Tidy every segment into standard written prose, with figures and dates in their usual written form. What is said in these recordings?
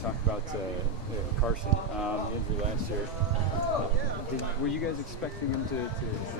talk about Carson, the injury last year. Were you guys expecting him to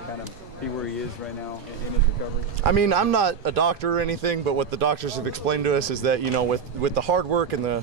kind of be where he is right now in his recovery? I mean, I'm not a doctor or anything, but what the doctors have explained to us is that, with the hard work and the,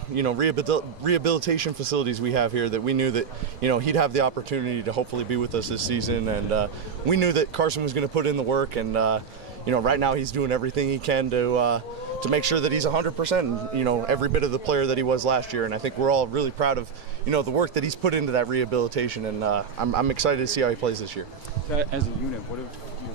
rehabilitation facilities we have here, that we knew that, he'd have the opportunity to hopefully be with us this season. And we knew that Carson was going to put in the work. And, right now he's doing everything he can to make sure that he's 100%, every bit of the player that he was last year. And I think we're all really proud of, the work that he's put into that rehabilitation. And I'm excited to see how he plays this year. So as a unit, what are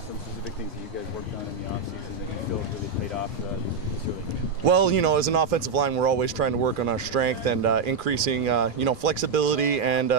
some specific things that you guys worked on in the offseason that you feel really paid off this year? Well, as an offensive line, we're always trying to work on our strength and increasing, flexibility and,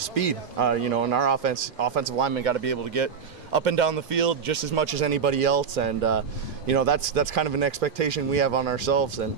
speed. And our offensive linemen got to be able to get up and down the field just as much as anybody else. And, that's kind of an expectation we have on ourselves. And,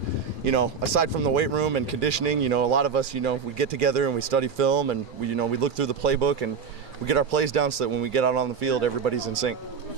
aside from the weight room and conditioning, a lot of us, we get together and we study film and we look through the playbook and we get our plays down so that when we get out on the field, everybody's in sync.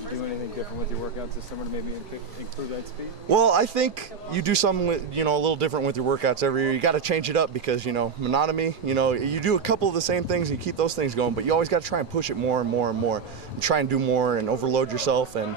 Did you do anything different with your workouts this summer to maybe improve that speed? Well, I think you do something with, a little different with your workouts every year. You got to change it up because, monotony, you do a couple of the same things and you keep those things going, but you always got to try and push it more and more and more and try and do more and overload yourself. And,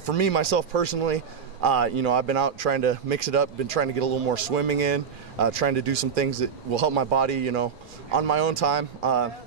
for me, myself personally, I've been out trying to mix it up, been trying to get a little more swimming in, trying to do some things that will help my body, on my own time,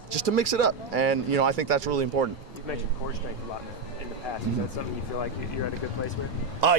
just to mix it up. And, I think that's really important. You've mentioned core strength a lot in the past. Is that something you feel like you're at a good place with?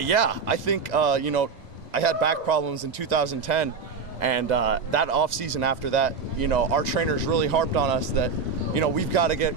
Yeah, I think, I had back problems in 2010. And that offseason after that, our trainers really harped on us that, we've got to get,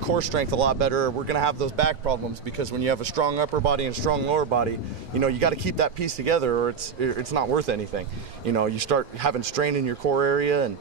core strength a lot better. We're going to have those back problems because when you have a strong upper body and strong lower body, you got to keep that piece together or it's not worth anything. You start having strain in your core area and,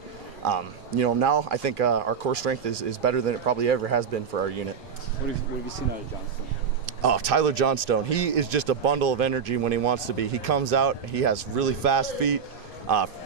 now I think our core strength is better than it probably ever has been for our unit. What have you seen out of Johnstone? Oh, Tyler Johnstone. He is just a bundle of energy when he wants to be. He comes out, he has really fast feet.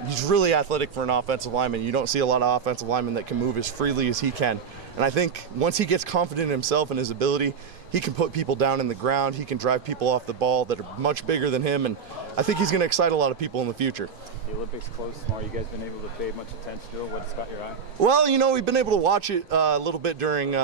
He's really athletic for an offensive lineman. You don't see a lot of offensive linemen that can move as freely as he can. And I think once he gets confident in himself and his ability, he can put people down in the ground. He can drive people off the ball that are much bigger than him. And I think he's going to excite a lot of people in the future. The Olympics close tomorrow. You guys been able to pay much attention to it? What's caught your eye? Well, we've been able to watch it a little bit during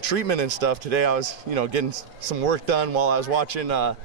treatment and stuff. Today I was, getting some work done while I was watching the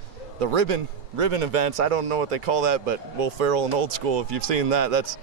ribbon events. I don't know what they call that, but Will Ferrell and Old School, if you've seen that, that's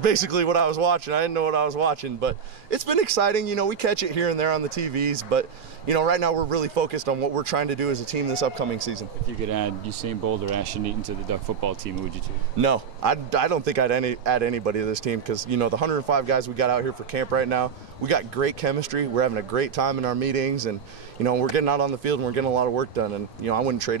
basically what I was watching. I didn't know what I was watching, but it's been exciting. We catch it here and there on the TVs, but right now we're really focused on what we're trying to do as a team this upcoming season. If you could add Usain Bolt or Ashton Eaton to the Duck football team, who would you choose? No, I don't think I'd add anybody to this team because, the 105 guys we got out here for camp right now, we got great chemistry. We're having a great time in our meetings, and, we're getting out on the field and we're getting a lot of work done, and, I wouldn't trade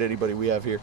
anybody we have here.